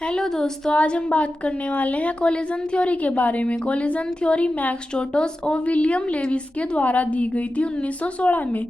Hello दोस्तों, आज हम बात करने वाले हैं कोलिजन थ्योरी के बारे में। कोलिजन थ्योरी मैक्स स्टोक्स और विलियम लेविस के द्वारा दी गई थी 1916 में।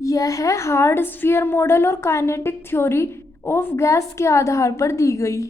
यह है हार्ड स्फीयर मॉडल और काइनेटिक थ्योरी ऑफ गैस के आधार पर दी गई।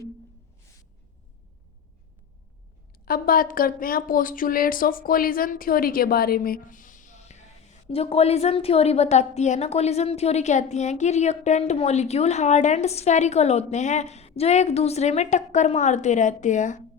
अब बात करते हैं पोस्टुलेट्स ऑफ कोलिजन थ्योरी के बारे में। जो कोलिजन थ्योरी बताती है ना, कोलिजन थ्योरी कहती है कि reactant molecule hard and spherical होते हैं जो एक दूसरे में टक्कर मारते रहते हैं।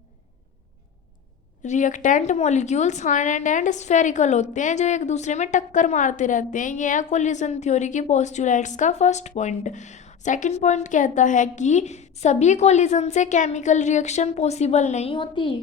Reactant molecules hard and spherical होते हैं जो एक दूसरे में टक्कर मारते रहते हैं। यह है कोलिजन थ्योरी की पोस्टुलेट्स का फर्स्ट पॉइंट। सेकंड पॉइंट कहता है कि सभी कोलिजन से केमिकल रिएक्शन पॉसिबल नहीं होती,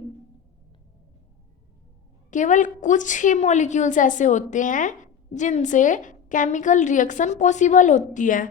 केवल कुछ ही मॉलिक्यूल्स ऐसे होते हैं जिनसे केमिकल रिएक्शन पॉसिबल होती है।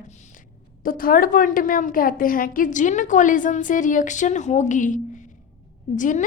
तो थर्ड पॉइंट में हम कहते हैं कि जिन कोलिजन से रिएक्शन होगी, जिन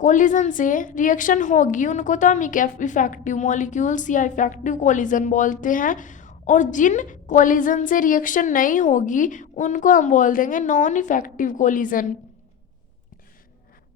कोलिजन से रिएक्शन होगी उनको तो हम इफेक्टिव मॉलिक्यूल्स या इफेक्टिव कोलिजन बोलते हैं, और जिन कोलिजन से रिएक्शन नहीं होगी उनको हम बोल देंगे नॉन इफेक्टिव कोलिजन।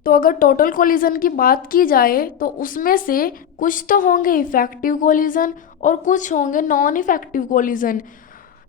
तो अगर टोटल कोलिजन की बात की जाए तो उसमें से कुछ तो होंगे इफेक्टिव कोलिजन और कुछ होंगे नॉन इफेक्टिव कोलिजन।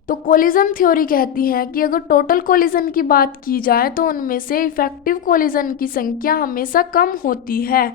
तो कोलिजन थ्योरी कहती है कि अगर टोटल कोलिजन की बात की जाए तो उनमें से इफेक्टिव कोलिजन की संख्या हमेशा कम होती है।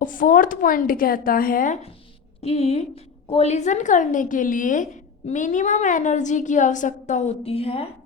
और फोर्थ पॉइंट कहता है कि कोलिजन करने के लिए मिनिमम एनर्जी की आवश्यकता होती है।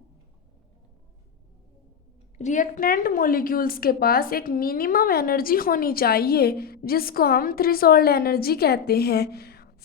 रिएक्टेंट मॉलिक्यूल्स के पास एक मिनिमम एनर्जी होनी चाहिए जिसको हम थ्रेशोल्ड एनर्जी कहते हैं।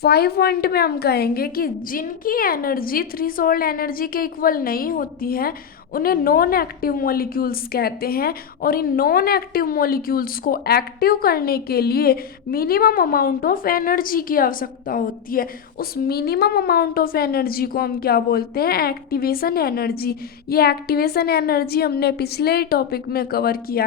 5 पॉइंट में हम कहेंगे कि जिनकी एनर्जी थ्रेशोल्ड एनर्जी के इक्वल नहीं होती है उन्हें नॉन एक्टिव मॉलिक्यूल्स कहते हैं, और इन नॉन एक्टिव मॉलिक्यूल्स को एक्टिव करने के लिए मिनिमम अमाउंट ऑफ एनर्जी की आवश्यकता होती है। उस मिनिमम अमाउंट ऑफ एनर्जी को हम क्या बोलते हैं? Activation energy. ये एक्टिवेशन एनर्जी हमने पिछले टॉपिक में कवर किया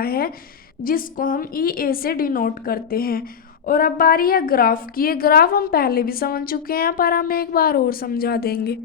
है, जिसको हम EA से डिनोट करते हैं। और अब बारी है ग्राफ की। ये ग्राफ हम पहले भी समझ चुके हैं पर हम एक बार और समझा देंगे।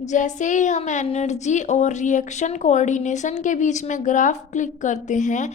जैसे ही हम एनर्जी और रिएक्शन कोऑर्डिनेशन के बीच में ग्राफ क्लिक करते हैं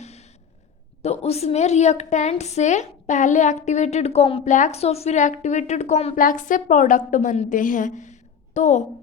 तो उसमें रिएक्टेंट से पहले एक्टिवेटेड कॉम्प्लेक्स और फिर एक्टिवेटेड कॉम्प्लेक्स से प्रोडक्ट बनते हैं। तो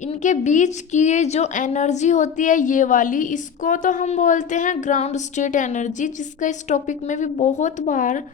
इनके बीच की ये जो एनर्जी होती है ये वाली, इसको तो हम बोलते हैं ग्राउंड स्टेट एनर्जी, जिसका इस टॉपिक में भी बहुत बार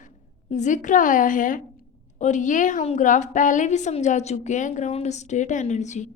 जिक्र आया है और ये हम ग्राफ पहले भी समझा चुके हैं। ग्राउंड स्टेट एनर्जी,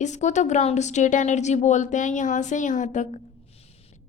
इसको तो ग्राउंड स्टेट एनर्जी बोलते हैं यहाँ से यहाँ तक,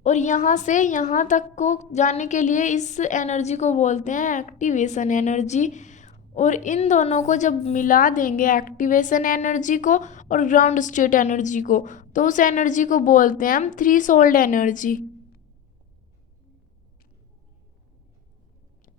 और यहाँ से यहाँ तक को जाने के लिए इस एनर्जी को बोलते हैं एक्टिवेशन एनर्जी। और इन दोनों को जब मिला देंगे, एक्टिवेशन एनर्जी को और ग्राउंड स्टेट एनर्जी को, तो उस एनर्जी को बोलते हैं हम थ्रेशोल्ड एनर्जी।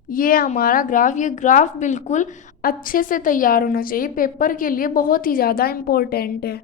ये हमारा ग्राफ, ये ग्राफ बिल्कुल अच्छे से तैयार होना चाहिए, पेपर के लिए बहुत ही ज़्यादा इम्पोर्टेंट है।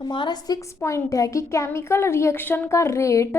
हमारा 6 पॉइंट है कि केमिकल रिएक्शन का रेट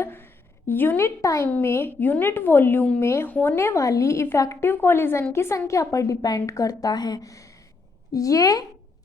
यूनिट टाइम में यूनिट वॉल्यूम में होने वाली इफेक्टिव कोलिजन की संख्या पर डिपेंड करता है। ये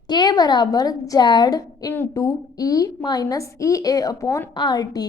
K बराबर Z into E minus EA upon RT।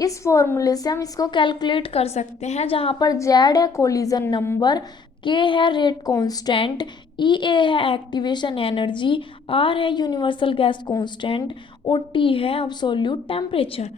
इस फॉर्मूले से हम इसको कैलकुलेट कर सकते हैं, जहाँ पर Z है कोलिजन नंबर, K है रेट कांस्टेंट, EA है एक्टिवेशन एनर्जी, R है यूनिवर्सल गैस कांस्टेंट और T है अब्सोल्यूट टेम्परेचर।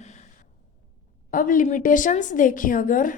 अब लिमिटेशंस देखें, अगर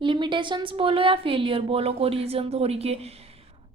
लिमिटेशंस बोलो या फेलियर बोलो कोलिजन थ्योरी के,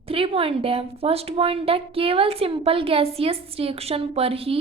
3 पॉइंट है। फर्स्ट पॉइंट है केवल सिंपल गैसियस रिएक्शन पर ही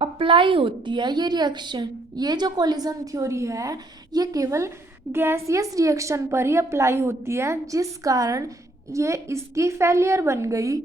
अप्लाई होती है ये रिएक्शन। ये जो कोलिजन थ्योरी है ये केवल गैसियस रिएक्शन पर ही अप्लाई होती है, जिस कारण ये इसकी फेलियर बन गई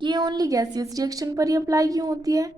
कि ये ओनली गैसियस रिएक्शन पर ही अप्लाई क्यों होती है।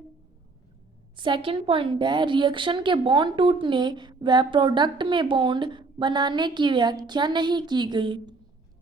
सेकंड पॉइंट है रिएक्शन के बॉन्ड टूटने व प्रोडक्ट में बॉन्ड बनाने की व्याख्या नहीं की गई।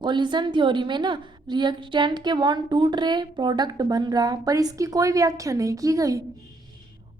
कोलिजन थ्योरी में ना रिएक्टेंट के बॉन्ड टूट रहे, प्रोडक्ट बन रहा, पर इसकी कोई व्याख्या नहीं की गई।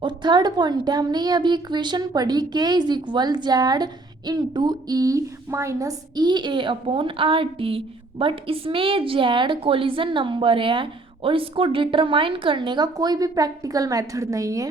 और थर्ड पॉइंट है, हमने ये अभी इक्वेशन पढ़ी K is equal Z into E minus EA upon RT, but इसमें ये Z कोलिजन नंबर है और इसको डिटरमाइन करने का कोई भी प्रैक्टिकल मेथड नहीं है।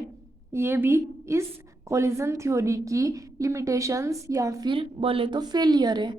ये भी इस कोलिजन थ्योरी की लिमिटेशंस या फिर बोले तो फेलियर है।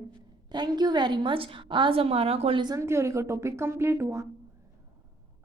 Thank you very much. आज हमारा कोलिजन थ्योरी का टॉपिक कंप्लीट हुआ।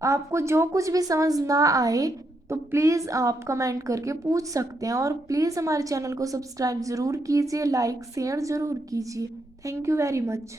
आपको जो कुछ भी समझ ना आए तो प्लीज़ आप कमेंट करके पूछ सकते हैं, और प्लीज़ हमारे चैनल को सब्सक्राइब ज़रूर कीजिए, लाइक शेयर ज़रूर कीजिए। Thank you very much.